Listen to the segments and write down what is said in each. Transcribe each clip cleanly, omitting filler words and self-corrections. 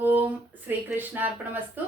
ഓം ശ്രീകൃഷ്ണാർപ്പണമസ്തു.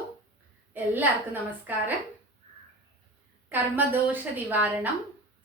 എല്ലാവർക്കും നമസ്കാരം. കർമ്മദോഷ നിവാരണം,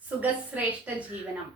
സുഖശ്രേഷ്ഠ ജീവനം,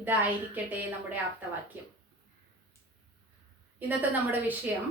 ഇതായിരിക്കട്ടെ നമ്മുടെ ആപ്തവാക്യം. ഇന്നത്തെ നമ്മുടെ വിഷയം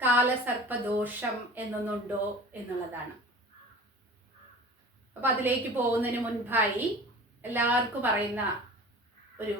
കാലസർപ്പദോഷം എന്നൊന്നുണ്ടോ എന്നുള്ളതാണ്. അപ്പൊ അതിലേക്ക് പോകുന്നതിന് മുൻപായി എല്ലാവർക്കും പറയുന്ന ഒരു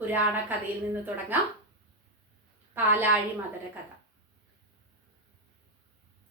പുരാണ കഥയിൽ നിന്ന് തുടങ്ങാം. പാലാഴി മദന കഥ.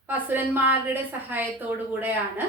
അസുരന്മാരുടെ സഹായത്തോടു കൂടെയാണ്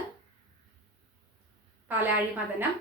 പാലാഴി മദനം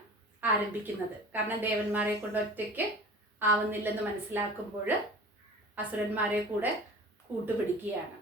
ആരംഭിക്കുന്നത്. കാരണം ദേവന്മാരെ കൊണ്ട് ഒറ്റയ്ക്ക് ആവുന്നില്ലെന്ന് മനസ്സിലാക്കുമ്പോൾ അസുരന്മാരെ കൂടെ കൂട്ടുപിടിക്കുകയാണ്.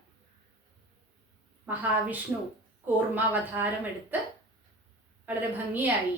മഹാവിഷ്ണു കൂർമാവതാരമെടുത്ത് വളരെ ഭംഗിയായി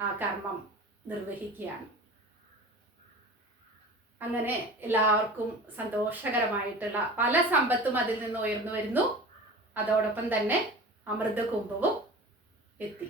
ആ കർമ്മം നിർവഹിക്കുകയാണ്. അങ്ങനെ എല്ലാവർക്കും സന്തോഷകരമായിട്ടുള്ള പല സമ്പത്തും അതിൽ നിന്ന് ഉയർന്നു വരുന്നു. അതോടൊപ്പം തന്നെ അമൃതകുംഭവും എത്തി.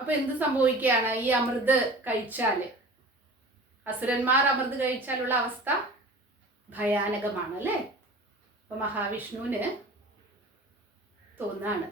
അപ്പൊ എന്ത് സംഭവിക്കുകയാണ്? ഈ അമൃത് കഴിച്ചാല്, അസുരന്മാർ അമൃത് കഴിച്ചാലുള്ള അവസ്ഥ ഭയാനകമാണ് അല്ലേ? അപ്പൊ മഹാവിഷ്ണുവിന് തോന്നാണ്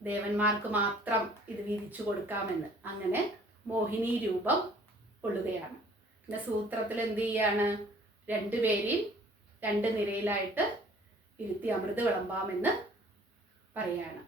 ദേവന്മാർക്ക് മാത്രം ഇത് വീതിച്ചു കൊടുക്കാമെന്ന്. അങ്ങനെ മോഹിനി രൂപം കൊള്ളുകയാണ്. പിന്നെ സൂത്രത്തിൽ എന്ത് ചെയ്യാണ്? രണ്ടുപേരെയും രണ്ട് നിരയിലായിട്ട് ഇരുത്തി അമൃത് വിളമ്പാമെന്ന് പറയാണ്.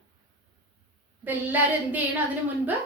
ഇപ്പം എല്ലാവരും എന്ത് ചെയ്യണം? അതിനു മുൻപ്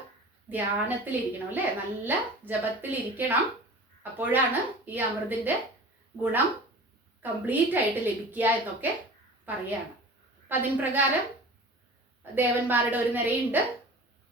ധ്യാനത്തിലിരിക്കണം അല്ലേ? നല്ല ജപത്തിലിരിക്കണം. അപ്പോഴാണ് ഈ അമൃതിൻ്റെ ഗുണം കംപ്ലീറ്റ് ആയിട്ട് ലഭിക്കുക എന്നൊക്കെ പറയാണ്. അപ്പം അതിന് പ്രകാരം ദേവന്മാരുടെ ഒരു നിരയുണ്ട്,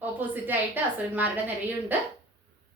ഓപ്പോസിറ്റായിട്ട് അസുരന്മാരുടെ നിരയുണ്ട്.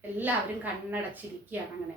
എല്ലാവരും കണ്ണടച്ചിരിക്കുകയാണ്. അങ്ങനെ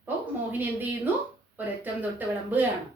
അപ്പോൾ മോഹിനി എന്ത് ചെയ്യുന്നു? ഒരറ്റം തൊട്ട് വിളമ്പുകയാണ്.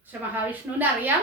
പക്ഷെ മഹാവിഷ്ണുവിന് അറിയാം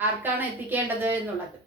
ആർക്കാണ് എത്തിക്കേണ്ടത് എന്നുള്ളത്.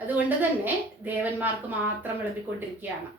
അതുകൊണ്ട് തന്നെ ദേവന്മാർക്ക് മാത്രം വിളമ്പിക്കൊണ്ടിരിക്കുകയാണ്.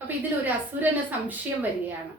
അപ്പൊ ഇതിലൊരു അസുരന് സംശയം വരികയാണ്.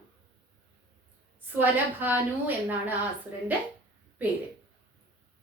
സ്വരഭാനു എന്നാണ് ആ അസുരന്റെ പേര്.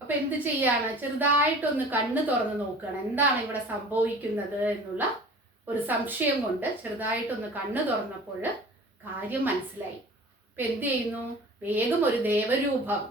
അപ്പൊ എന്ത് ചെയ്യാണ്? ചെറുതായിട്ടൊന്ന് കണ്ണ് തുറന്ന് നോക്കുകയാണ്, എന്താണ് ഇവിടെ സംഭവിക്കുന്നത് എന്നുള്ള ഒരു സംശയം കൊണ്ട് ചെറുതായിട്ടൊന്ന് കണ്ണ് തുറന്നപ്പോൾ കാര്യം മനസ്സിലായി. ഇപ്പം എന്ത് ചെയ്യുന്നു? വേഗം ഒരു ദേവരൂപം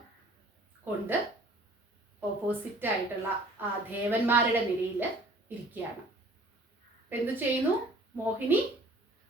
കൊണ്ട് ഓപ്പോസിറ്റ് ആയിട്ടുള്ള ആ ദേവന്മാരുടെ നിരയിൽ ഇരിക്കുകയാണ്. അപ്പം എന്ത് ചെയ്യുന്നു? മോഹിനി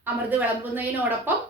അമൃത് വിളമ്പുന്നതിനോടൊപ്പം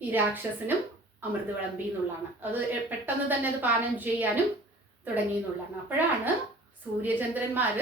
ഈ രാക്ഷസനും അമൃത് വിളമ്പി എന്നുള്ളതാണ്. അത് പെട്ടെന്ന് തന്നെ അത് പാനം ചെയ്യാനും തുടങ്ങി എന്നുള്ളതാണ്. അപ്പോഴാണ് സൂര്യചന്ദ്രന്മാർ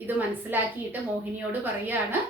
ഇത് മനസ്സിലാക്കിയിട്ട് മോഹിനിയോട് പറയാണ്,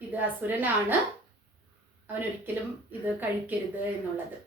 ഇത് അസുരനാണ്, അവനൊരിക്കലും ഇത് കഴിക്കരുത് എന്നുള്ളത്.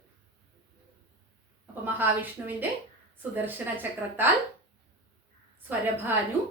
അപ്പൊ മഹാവിഷ്ണുവിന്റെ സുദർശന ചക്രത്താൽ സ്വരഭാനു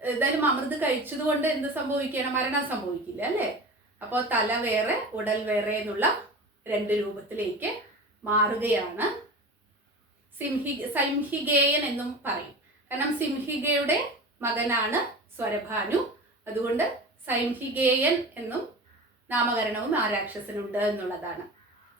എന്തായാലും അമൃത് കഴിച്ചതുകൊണ്ട് എന്ത് സംഭവിക്കണം? മരണം സംഭവിക്കില്ല അല്ലേ? അപ്പോൾ തല വേറെ ഉടൽ വേറെ എന്നുള്ള രണ്ട് രൂപത്തിലേക്ക് മാറുകയാണ്. സംഹികേയൻ എന്നും പറയും. കാരണം സിംഹികയുടെ മകനാണ് സ്വരഭാനു. അതുകൊണ്ട് സംഹികേയൻ എന്നും നാമകരണവും ആ രാക്ഷസനുണ്ട് എന്നുള്ളതാണ്.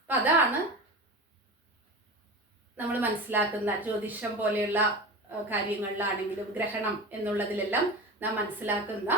അപ്പം അതാണ് നമ്മൾ മനസ്സിലാക്കുന്ന ജ്യോതിഷം പോലെയുള്ള കാര്യങ്ങളിലാണെങ്കിലും ഗ്രഹണം എന്നുള്ളതിലെല്ലാം നാം മനസ്സിലാക്കുന്ന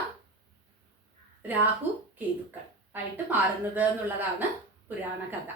രാഹു കേതുക്കൾ ആയിട്ട് മാറുന്നത് എന്നുള്ളതാണ് പുരാണ കഥ.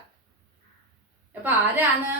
അപ്പൊ ആരാണ്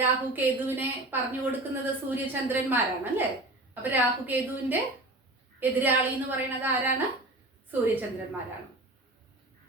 രാഹു കേതുവിനെ പറഞ്ഞു കൊടുക്കുന്നത്? സൂര്യചന്ദ്രന്മാരാണ് അല്ലേ? അപ്പൊ രാഹു കേതുവിന്റെ എതിരാളി എന്ന് പറയുന്നത് ആരാണ്? സൂര്യചന്ദ്രന്മാരാണ്.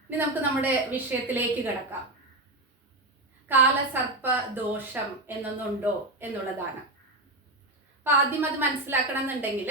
ഇനി നമുക്ക് നമ്മുടെ വിഷയത്തിലേക്ക് കിടക്കാം. കാലസർപ്പ ദോഷം എന്നൊന്നുണ്ടോ എന്നുള്ളതാണ്. അപ്പൊ ആദ്യം അത് മനസ്സിലാക്കണം എന്നുണ്ടെങ്കിൽ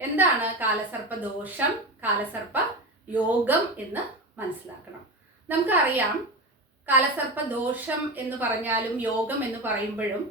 എന്താണ് കാലസർപ്പ ദോഷം, കാലസർപ്പ യോഗം എന്ന് മനസ്സിലാക്കണം. നമുക്കറിയാം കാലസർപ്പ ദോഷം എന്ന് പറഞ്ഞാലും യോഗം എന്ന് പറയുമ്പോഴും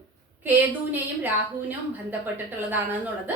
കേതുവിനെയും രാഹുവിനെയും ബന്ധപ്പെട്ടിട്ടുള്ളതാണ് എന്നുള്ളത്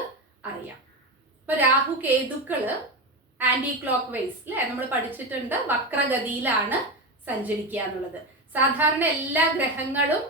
അറിയാം. ഇപ്പൊ രാഹു കേതുക്കള് ആന്റി ക്ലോക്ക് വൈസ് അല്ലെ, നമ്മൾ പഠിച്ചിട്ടുണ്ട്, വക്രഗതിയിലാണ് സഞ്ചരിക്കുക എന്നുള്ളത്. സാധാരണ എല്ലാ ഗ്രഹങ്ങളും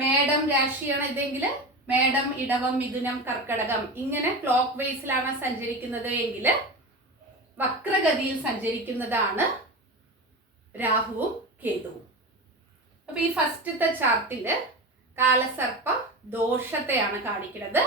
മേടം രാശിയാണ് ഇതെങ്കിൽ മേടം, ഇടവം, മിഥുനം, കർക്കടകം ഇങ്ങനെ ക്ലോക്ക് വൈസിലാണ് സഞ്ചരിക്കുന്നത് എങ്കിൽ വക്രഗതിയിൽ സഞ്ചരിക്കുന്നതാണ് രാഹുവും കേതുവും. അപ്പൊ ഈ ഫസ്റ്റത്തെ ചാർട്ടില് കാലസർപ്പ ദോഷത്തെയാണ് കാണിക്കുന്നത്.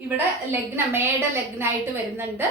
ഇവിടെ ലഗ്ന മേട ലഗ്നായിട്ട് വരുന്നുണ്ട്,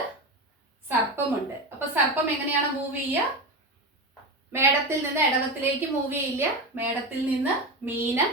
സർപ്പമുണ്ട്. അപ്പൊ സർപ്പം എങ്ങനെയാണ് മൂവ് ചെയ്യുക? മേടത്തിൽ നിന്ന് ഇടവത്തിലേക്ക് മൂവ് ചെയ്യില്ല, മേടത്തിൽ നിന്ന് മീനം,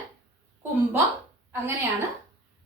കുംഭം, അങ്ങനെയാണ്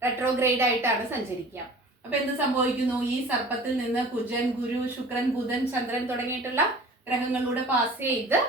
റെട്രോഗ്രേഡ് ആയിട്ടാണ് സഞ്ചരിക്കുക. അപ്പൊ എന്ത് സംഭവിക്കുന്നു? ഈ സർപ്പത്തിൽ നിന്ന് കുജൻ, ഗുരു, ശുക്രൻ, ബുധൻ, ചന്ദ്രൻ തുടങ്ങിയിട്ടുള്ള ഗ്രഹങ്ങളിലൂടെ പാസ് ചെയ്ത്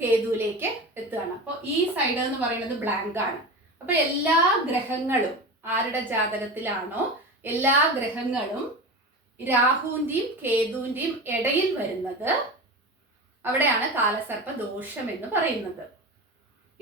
കേതുവിലേക്ക് എത്തുകയാണ്. അപ്പോൾ ഈ സൈഡ് എന്ന് പറയുന്നത് ബ്ലാങ്ക് ആണ്. അപ്പൊ എല്ലാ ഗ്രഹങ്ങളും ആരുടെ ജാതകത്തിലാണോ എല്ലാ ഗ്രഹങ്ങളും രാഹുവിന്റെയും കേതുവിന്റെയും ഇടയിൽ വരുന്നത് അവിടെയാണ് കാലസർപ്പ ദോഷം എന്ന് പറയുന്നത്.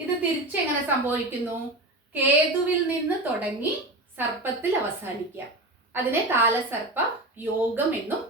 ഇത് തിരിച്ചെങ്ങനെ സംഭവിക്കുന്നു? കേതുവിൽ നിന്ന് തുടങ്ങി സർപ്പത്തിൽ അവസാനിക്കുക. അതിനെ കാലസർപ്പ യോഗം എന്നും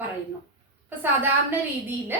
പറയുന്നു. ഇപ്പൊ സാധാരണ രീതിയിൽ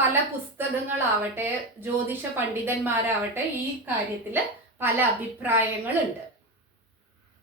പല പുസ്തകങ്ങളാവട്ടെ, ജ്യോതിഷ പണ്ഡിതന്മാരാവട്ടെ ഈ കാര്യത്തിൽ പല അഭിപ്രായങ്ങളുണ്ട്.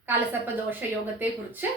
കാലസർപ്പ ദോഷയോഗത്തെ കുറിച്ച്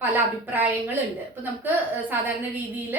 പല അഭിപ്രായങ്ങളുണ്ട്. ഇപ്പൊ നമുക്ക് സാധാരണ രീതിയിൽ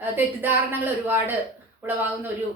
തെറ്റിദ്ധാരണകൾ ഒരുപാട് ഉളവാകുന്ന ഒരു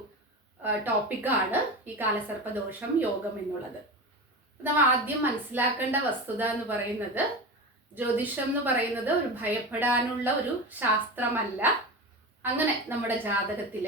ടോപ്പിക്കാണ് ഈ കാലസർപ്പ ദോഷം യോഗം എന്നുള്ളത്. നമ്മൾ ആദ്യം മനസ്സിലാക്കേണ്ട വസ്തുത എന്ന് പറയുന്നത്, ജ്യോതിഷം എന്ന് പറയുന്നത് ഒരു ഭയപ്പെടാനുള്ള ഒരു ശാസ്ത്രമല്ല. അങ്ങനെ നമ്മുടെ ജാതകത്തിൽ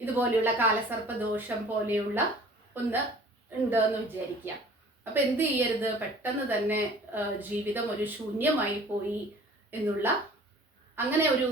ഇതുപോലെയുള്ള കാലസർപ്പ ദോഷം പോലെയുള്ള ഒന്ന് ഉണ്ട് എന്ന് വിചാരിക്കുക. അപ്പൊ എന്ത് ചെയ്യരുത്, പെട്ടെന്ന് തന്നെ ജീവിതം ഒരു ശൂന്യമായി പോയി എന്നുള്ള അങ്ങനെ ഒരു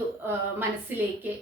മനസ്സിലേക്ക്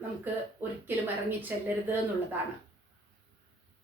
നമുക്ക് ഒരിക്കലും ഇറങ്ങിച്ചെല്ലരുത് എന്നുള്ളതാണ്.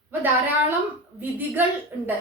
അപ്പൊ ധാരാളം വിധികൾ ഉണ്ട്,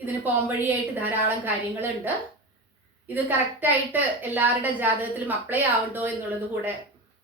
ഇതിന് പോംവഴിയായിട്ട് ധാരാളം കാര്യങ്ങളുണ്ട്. ഇത് കറക്റ്റായിട്ട് എല്ലാവരുടെ ജാതകത്തിലും അപ്ലൈ ആവുണ്ടോ എന്നുള്ളത് കൂടെ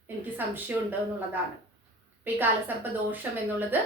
എനിക്ക് സംശയമുണ്ട് എന്നുള്ളതാണ്. അപ്പൊ ഈ കാലസർപ്പ ദോഷം എന്നുള്ളത്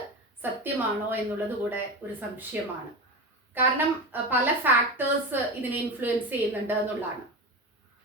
സത്യമാണോ എന്നുള്ളത് കൂടെ ഒരു സംശയമാണ്. കാരണം പല ഫാക്ടേഴ്സ് ഇതിനെ ഇൻഫ്ലുവൻസ് ചെയ്യുന്നുണ്ട് എന്നുള്ളതാണ്.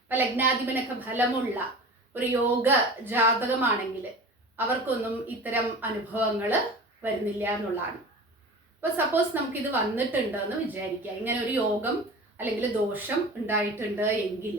ഇപ്പൊ ലഗ്നാധിപനൊക്കെ ഫലമുള്ള ഒരു യോഗ ജാതകമാണെങ്കിൽ അവർക്കൊന്നും ഇത്തരം അനുഭവങ്ങൾ വരുന്നില്ല എന്നുള്ളതാണ്. ഇപ്പൊ സപ്പോസ് നമുക്കിത് വന്നിട്ടുണ്ട് എന്ന് വിചാരിക്കുക, ഇങ്ങനെ ഒരു യോഗം അല്ലെങ്കിൽ ദോഷം ഉണ്ടായിട്ടുണ്ട് എങ്കിൽ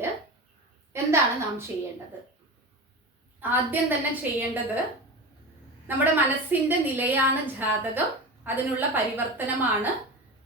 എന്താണ് നാം ചെയ്യേണ്ടത്? ആദ്യം തന്നെ ചെയ്യേണ്ടത്, നമ്മുടെ മനസ്സിന്റെ നിലയാണ് ജാതകം, അതിനുള്ള പരിവർത്തനമാണ്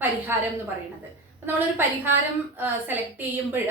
പരിഹാരം എന്ന് പറയുന്നത്. അപ്പൊ നമ്മളൊരു പരിഹാരം സെലക്ട് ചെയ്യുമ്പോൾ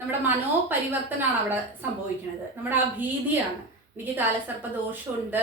നമ്മുടെ മനോപരിവർത്തനമാണ് അവിടെ സംഭവിക്കുന്നത്. നമ്മുടെ ആ ഭീതിയാണ്, എനിക്ക് കാലസർപ്പ ദോഷമുണ്ട്,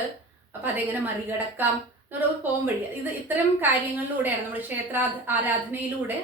അപ്പൊ അതെങ്ങനെ മറികടക്കാം എന്നൊരു പോംവഴി. ഇത്തരം കാര്യങ്ങളിലൂടെയാണ്, നമ്മൾ ക്ഷേത്ര ആരാധനയിലൂടെ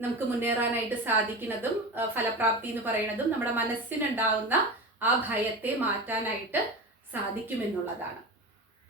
നമുക്ക് മുന്നേറാനായിട്ട് സാധിക്കുന്നതും ഫലപ്രാപ്തി എന്ന് പറയുന്നതും നമ്മുടെ മനസ്സിനുണ്ടാവുന്ന ആ ഭയത്തെ മാറ്റാനായിട്ട് സാധിക്കുമെന്നുള്ളതാണ്.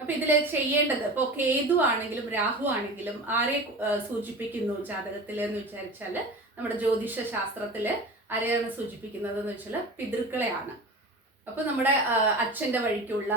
അപ്പൊ ഇതിൽ ചെയ്യേണ്ടത്, ഇപ്പോൾ കേതു ആണെങ്കിലും രാഹു ആണെങ്കിലും ആരെ സൂചിപ്പിക്കുന്നു ജാതകത്തിൽ എന്ന് വിചാരിച്ചാൽ, നമ്മുടെ ജ്യോതിഷ ശാസ്ത്രത്തില് ആരെയാണ് സൂചിപ്പിക്കുന്നത് എന്ന് വെച്ചാൽ പിതൃക്കളെയാണ്. അപ്പൊ നമ്മുടെ അച്ഛന്റെ വഴിക്കുള്ള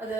അത്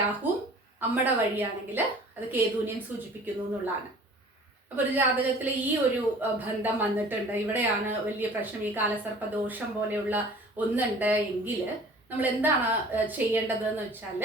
രാഹുവും, അമ്മയുടെ വഴിയാണെങ്കിൽ അത് കേതുവിനെയും സൂചിപ്പിക്കുന്നു എന്നുള്ളതാണ്. അപ്പൊ ഒരു ജാതകത്തിൽ ഈ ഒരു ബന്ധം വന്നിട്ടുണ്ട്, ഇവിടെയാണ് വലിയ പ്രശ്നം, ഈ കാലസർപ്പ ദോഷം പോലെയുള്ള ഒന്നുണ്ട് എങ്കിൽ നമ്മൾ എന്താണ് ചെയ്യേണ്ടത് എന്ന് വെച്ചാൽ,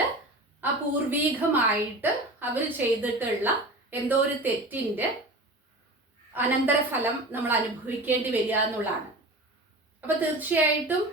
ആ പൂർവീകമായിട്ട് അവർ ചെയ്തിട്ടുള്ള എന്തോ ഒരു തെറ്റിന്റെ അനന്തരഫലം നമ്മൾ അനുഭവിക്കേണ്ടി വരിക എന്നുള്ളതാണ്. അപ്പൊ തീർച്ചയായിട്ടും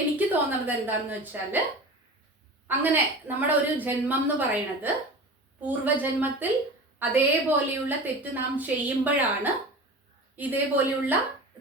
എനിക്ക് തോന്നുന്നത് എന്താണെന്ന് വെച്ചാൽ, അങ്ങനെ നമ്മുടെ ഒരു ജന്മം എന്ന് പറയുന്നത് പൂർവജന്മത്തിൽ അതേപോലെയുള്ള തെറ്റ് നാം ചെയ്യുമ്പോഴാണ് ഇതേപോലെയുള്ള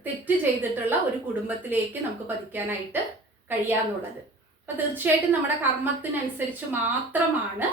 തെറ്റ് ചെയ്തിട്ടുള്ള ഒരു കുടുംബത്തിലേക്ക് നമുക്ക് പതിക്കാനായിട്ട് കഴിയാന്നുള്ളത്. അപ്പൊ തീർച്ചയായിട്ടും നമ്മുടെ കർമ്മത്തിനനുസരിച്ച് മാത്രമാണ്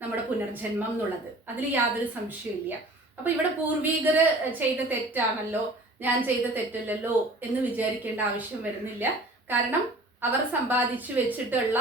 നമ്മുടെ പുനർജന്മം എന്നുള്ളത്, അതിൽ യാതൊരു സംശയമില്ല. അപ്പൊ ഇവിടെ പൂർവീകർ ചെയ്ത തെറ്റാണല്ലോ, ഞാൻ ചെയ്ത തെറ്റല്ലല്ലോ എന്ന് വിചാരിക്കേണ്ട ആവശ്യം വരുന്നില്ല. കാരണം അവർ സമ്പാദിച്ചു വെച്ചിട്ടുള്ള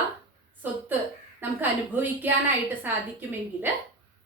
സ്വത്ത് നമുക്ക് അനുഭവിക്കാനായിട്ട് സാധിക്കുമെങ്കിൽ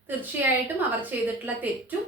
തീർച്ചയായിട്ടും അവർ ചെയ്തിട്ടുള്ള തെറ്റും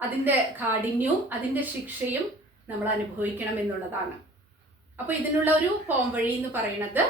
അതിൻ്റെ കാഠിന്യവും അതിൻ്റെ ശിക്ഷയും നമ്മൾ അനുഭവിക്കണം എന്നുള്ളതാണ്. അപ്പോൾ ഇതിനുള്ള ഒരു പോംവഴി എന്ന് പറയുന്നത്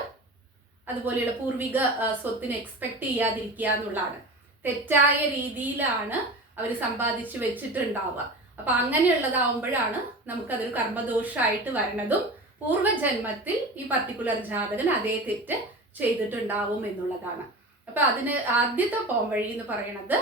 അതുപോലെയുള്ള പൂർവിക സ്വത്തിന് എക്സ്പെക്ട് ചെയ്യാതിരിക്കുക എന്നുള്ളതാണ്. തെറ്റായ രീതിയിലാണ് അവർ സമ്പാദിച്ചു വെച്ചിട്ടുണ്ടാവുക. അപ്പം അങ്ങനെയുള്ളതാവുമ്പോഴാണ് നമുക്കതൊരു കർമ്മദോഷമായിട്ട് വരണതും പൂർവ്വജന്മത്തിൽ ഈ പർട്ടിക്കുലർ ജാതകൻ അതേ തെറ്റ് ചെയ്തിട്ടുണ്ടാവും എന്നുള്ളതാണ്. അപ്പം അതിന് ആദ്യത്തെ പോംവഴി എന്ന് പറയുന്നത്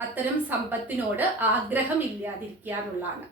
അത്തരം സമ്പത്തിനോട് ആഗ്രഹം ഇല്ലാതിരിക്കുക എന്നുള്ളതാണ്.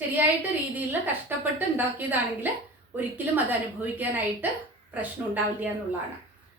ശരിയായിട്ട് രീതിയിൽ കഷ്ടപ്പെട്ട് ഉണ്ടാക്കിയതാണെങ്കിൽ ഒരിക്കലും അത് അനുഭവിക്കാനായിട്ട് പ്രശ്നം ഉണ്ടാവില്ല എന്നുള്ളതാണ്.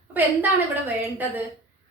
അപ്പോൾ എന്താണ് ഇവിടെ വേണ്ടത്?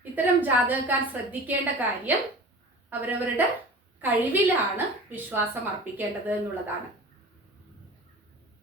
ഇത്തരം ജാതകക്കാർ ശ്രദ്ധിക്കേണ്ട കാര്യം അവരവരുടെ കഴിവിലാണ് വിശ്വാസം അർപ്പിക്കേണ്ടത് എന്നുള്ളതാണ്.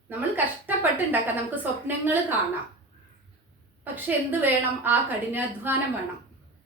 നമ്മൾ കഷ്ടപ്പെട്ടുണ്ടാക്കാം, നമുക്ക് സ്വപ്നങ്ങൾ കാണാം, പക്ഷെ എന്ത് വേണം? ആ കഠിനാധ്വാനം വേണം.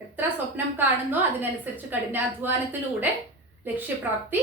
എത്ര സ്വപ്നം കാണുന്നോ അതിനനുസരിച്ച് കഠിനാധ്വാനത്തിലൂടെ ലക്ഷ്യപ്രാപ്തി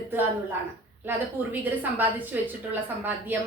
എത്തുക എന്നുള്ളതാണ്. അല്ലാതെ പൂർവികർ സമ്പാദിച്ചു വെച്ചിട്ടുള്ള സമ്പാദ്യം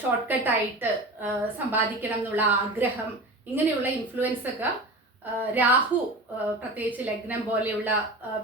ഷോർട്ട് കട്ടായിട്ട് സമ്പാദിക്കണം എന്നുള്ള ആഗ്രഹം, ഇങ്ങനെയുള്ള ഇൻഫ്ലുവൻസ് ഒക്കെ രാഹു പ്രത്യേകിച്ച് ലഗ്നം പോലെയുള്ള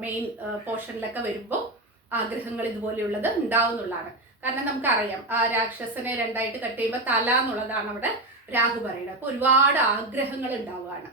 മെയിൻ പോർഷനിലൊക്കെ വരുമ്പോൾ ആഗ്രഹങ്ങൾ ഇതുപോലെയുള്ളത് ഉണ്ടാവുന്നുള്ളതാണ്. കാരണം നമുക്കറിയാം ആ രാക്ഷസനെ രണ്ടായിട്ട് കട്ട് ചെയ്യുമ്പോൾ തല എന്നുള്ളതാണ് അവിടെ രാഹു പറയുന്നത്. അപ്പോൾ ഒരുപാട് ആഗ്രഹങ്ങൾ ഉണ്ടാവുകയാണ്.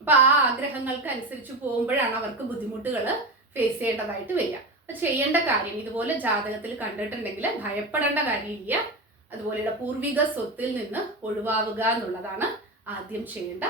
അപ്പോൾ ആ ആഗ്രഹങ്ങൾക്ക് അനുസരിച്ച് പോകുമ്പോഴാണ് അവർക്ക് ബുദ്ധിമുട്ടുകൾ ഫേസ് ചെയ്യേണ്ടതായിട്ട് വരിക. അപ്പോൾ ചെയ്യേണ്ട കാര്യം ഇതുപോലെ ജാതകത്തിൽ കണ്ടിട്ടുണ്ടെങ്കിൽ ഭയപ്പെടേണ്ട കാര്യമില്ല. അതുപോലെയുള്ള പൂർവിക സ്വത്തിൽ നിന്ന് ഒഴിവാവുക എന്നുള്ളതാണ് ആദ്യം ചെയ്യേണ്ട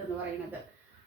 എന്ന് പറയുന്നത്.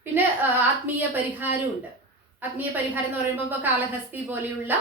പിന്നെ ആത്മീയ പരിഹാരമുണ്ട്. ആത്മീയ പരിഹാരം എന്ന് പറയുമ്പോൾ ഇപ്പോൾ കാളഹസ്തി പോലെയുള്ള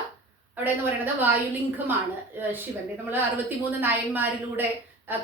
അവിടെ എന്ന് പറയുന്നത് വായുലിംഗമാണ് ശിവന്റെ. നമ്മൾ 63 നായന്മാരിലൂടെ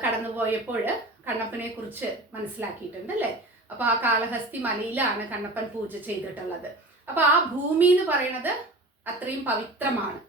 കടന്നുപോയപ്പോൾ കണ്ണപ്പനെ കുറിച്ച് മനസ്സിലാക്കിയിട്ടുണ്ട് അല്ലേ. അപ്പൊ ആ കാളഹസ്തി മലയിലാണ് കണ്ണപ്പൻ പൂജ ചെയ്തിട്ടുള്ളത്. അപ്പൊ ആ ഭൂമി എന്ന് പറയുന്നത് അത്രയും പവിത്രമാണ്.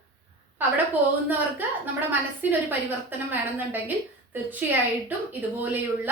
അവിടെ പോകുന്നവർക്ക് നമ്മുടെ മനസ്സിനൊരു പരിവർത്തനം വേണമെന്നുണ്ടെങ്കിൽ തീർച്ചയായിട്ടും ഇതുപോലെയുള്ള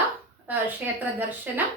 ക്ഷേത്ര ദർശനം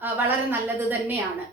വളരെ നല്ലത് തന്നെയാണ്.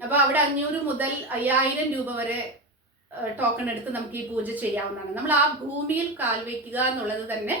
അപ്പോൾ അവിടെ 500 മുതൽ 5000 രൂപ വരെ ടോക്കൺ എടുത്ത് നമുക്ക് ഈ പൂജ ചെയ്യാവുന്നതാണ്. നമ്മൾ ആ ഭൂമിയിൽ കാൽ വയ്ക്കുക എന്നുള്ളത് തന്നെ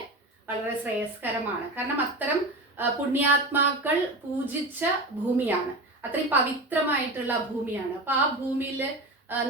വളരെ ശ്രേയസ്കരമാണ്. കാരണം അത്തരം പുണ്യാത്മാക്കൾ പൂജിച്ച ഭൂമിയാണ്, അത്രയും പവിത്രമായിട്ടുള്ള ഭൂമിയാണ്. അപ്പോൾ ആ ഭൂമിയിൽ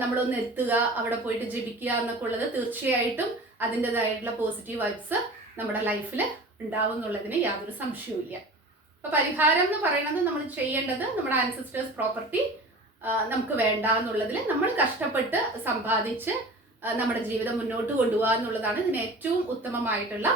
നമ്മളൊന്ന് എത്തുക, അവിടെ പോയിട്ട് ജപിക്കുക എന്നൊക്കെ ഉള്ളത് തീർച്ചയായിട്ടും അതിൻ്റെതായിട്ടുള്ള പോസിറ്റീവ് വൈബ്സ് നമ്മുടെ ലൈഫിൽ ഉണ്ടാവും എന്നുള്ളതിന് യാതൊരു സംശയവുമില്ല. അപ്പോൾ പരിഹാരം എന്ന് പറയുന്നത് നമ്മൾ ചെയ്യേണ്ടത് നമ്മുടെ ആൻസിസ്റ്റേഴ്സ് പ്രോപ്പർട്ടി നമുക്ക് വേണ്ട എന്നുള്ളതിൽ നമ്മൾ കഷ്ടപ്പെട്ട് സമ്പാദിച്ച് നമ്മുടെ ജീവിതം മുന്നോട്ട് കൊണ്ടുപോകുക എന്നുള്ളതാണ് ഇതിന് ഏറ്റവും ഉത്തമമായിട്ടുള്ള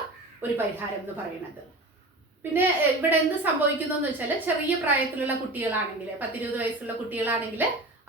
ഒരു പരിഹാരം എന്ന് പറയുന്നത്. പിന്നെ ഇവിടെ എന്ത് സംഭവിക്കുന്നു എന്ന് വെച്ചാൽ ചെറിയ പ്രായത്തിലുള്ള കുട്ടികളാണെങ്കിൽ 10-20 വയസ്സുള്ള കുട്ടികളാണെങ്കിൽ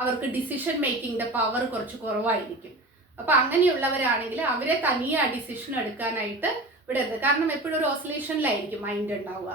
അവർക്ക് ഡിസിഷൻ മേക്കിങ്ങിന്റെ പവർ കുറച്ച് കുറവായിരിക്കും. അപ്പൊ അങ്ങനെയുള്ളവരാണെങ്കിൽ അവരെ തനിയെ ആ ഡിസിഷൻ എടുക്കാനായിട്ട് വിടരുത്. കാരണം എപ്പോഴും ഒരു ഓസിലേഷനിലായിരിക്കും മൈൻഡ് ഉണ്ടാവുക.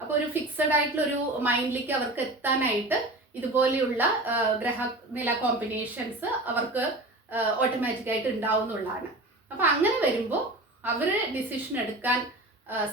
അപ്പോൾ ഒരു ഫിക്സഡ് ആയിട്ടുള്ള ഒരു മൈൻഡിലേക്ക് അവർക്ക് എത്താനായിട്ട് ഇതുപോലെയുള്ള ഗ്രഹനില കോമ്പിനേഷൻസ് അവർക്ക് ഓട്ടോമാറ്റിക്കായിട്ട് ഉണ്ടാവുന്നുള്ളതാണ്. അപ്പോൾ അങ്ങനെ വരുമ്പോൾ അവർ ഡിസിഷൻ എടുക്കാൻ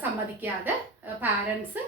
സമ്മതിക്കാതെ പാരൻസ്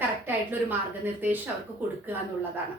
കറക്റ്റായിട്ടുള്ളൊരു മാർഗനിർദ്ദേശം അവർക്ക് കൊടുക്കുക എന്നുള്ളതാണ്.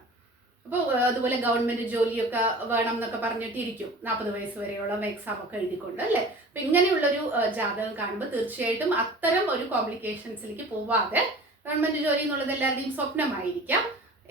അപ്പോൾ അതുപോലെ ഗവൺമെൻറ് ജോലിയൊക്കെ വേണം എന്നൊക്കെ പറഞ്ഞിട്ടിരിക്കും 40 വയസ്സ് വരെയോളം എക്സാം ഒക്കെ എഴുതിക്കൊണ്ട് അല്ലേ. അപ്പം ഇങ്ങനെയുള്ളൊരു ജാതകം കാണുമ്പോൾ തീർച്ചയായിട്ടും അത്തരം ഒരു കോംപ്ലിക്കേഷൻസിലേക്ക് പോവാതെ, ഗവൺമെൻറ് ജോലി എന്നുള്ളത് എല്ലാവരുടെയും സ്വപ്നമായിരിക്കാം,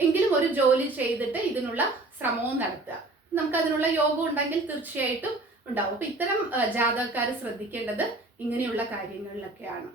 എങ്കിലും ഒരു ജോലി ചെയ്തിട്ട് ഇതിനുള്ള ശ്രമവും നടത്തുക. നമുക്കതിനുള്ള യോഗം ഉണ്ടെങ്കിൽ തീർച്ചയായിട്ടും ഉണ്ടാവും. അപ്പം ഇത്തരം ജാതകക്കാർ ശ്രദ്ധിക്കേണ്ടത് ഇങ്ങനെയുള്ള കാര്യങ്ങളിലൊക്കെയാണ്.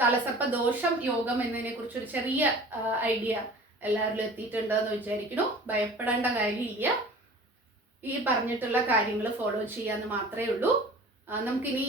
കാലസർപ്പ ദോഷം യോഗം എന്നതിനെ കുറിച്ചൊരു ചെറിയ ഐഡിയ എല്ലാവരിലും എത്തിയിട്ടുണ്ടെന്ന് വിചാരിക്കുന്നു. ഭയപ്പെടേണ്ട കാര്യമില്ല. ഈ പറഞ്ഞിട്ടുള്ള കാര്യങ്ങൾ ഫോളോ ചെയ്യാന്ന് മാത്രമേ ഉള്ളൂ. നമുക്കിനി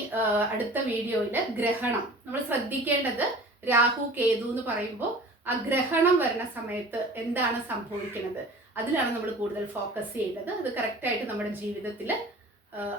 അടുത്ത വീഡിയോയിൽ ഗ്രഹണം നമ്മൾ ശ്രദ്ധിക്കേണ്ടത്, രാഹു കേതു എന്ന് പറയുമ്പോൾ ആ ഗ്രഹണം വരുന്ന സമയത്ത് എന്താണ് സംഭവിക്കുന്നത് അതിലാണ് നമ്മൾ കൂടുതൽ ഫോക്കസ് ചെയ്തത്. അത് കറക്റ്റായിട്ട് നമ്മുടെ ജീവിതത്തിൽ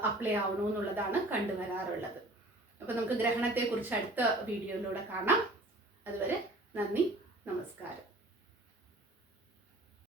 അപ്ലൈ ആവണമെന്നുള്ളതാണ് കണ്ടുവരാറുള്ളത്. അപ്പോൾ നമുക്ക് ഗ്രഹണത്തെക്കുറിച്ച് അടുത്ത വീഡിയോയിലൂടെ കാണാം. അതുവരെ നന്ദി, നമസ്കാരം.